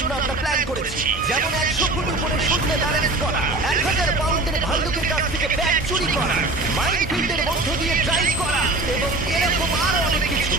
জন্য আমরা প্ল্যান করেছি, যেমন 100 ফুট উপরে শূন্যে ব্যালেন্স করা, 1000 পাউন্ডের ভাল্লুকের কাছ থেকে ব্যাগ চুরি করা, মাইনফিল্ডের মধ্য দিয়ে ড্রাইভ করা এবং এরকম আরো অনেক কিছু।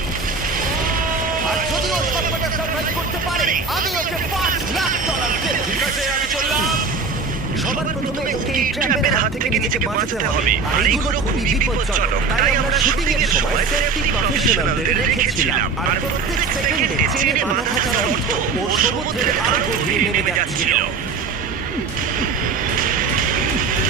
আর যদি ও সবকটা সার্ভাইভ করতে পারে, আমি ওকে $5,00,000 দেব। ঠিক আছে, আমি চললাম। সবার প্রথমে ওকে এই ট্র্যাপের হাত থেকে নিজেকে বাঁচাতে হবে, আর এইগুলো খুবই বিপজ্জনক। তাই আমরা শুটিং এর সময় সেফটি প্রফেশনালদের রেখেছিলাম। আর প্রত্যেক সেকেন্ডে চেনে বাঁধা থাকার অর্থ ও সমুদ্রের আরো গভীরে নেমে যাচ্ছিল।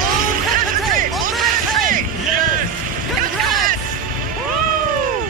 ও উঠেছে! ও উঠেছে! Congrats!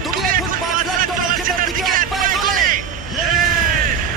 তুমি এখন $5,00,000 জেতার দিকে এক পা এগোলে।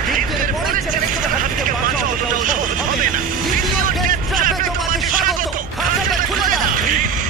কিন্তু এর পরের চ্যালেঞ্জের হাত থেকে বাঁচা অতটাও সহজ হবে না। দ্বিতীয় ডেথ ট্র্যাপে তোমাকে স্বাগত। খাঁচাটা খুলে দাও।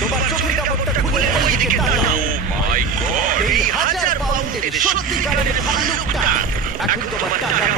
তোমার চোখের কাপড়টা খুলে ওই দিকে তাকাও। ও মাই গড! এই 1000 পাউন্ডের সত্যিকারের ভাল্লুকটা এখন তোমার টাকা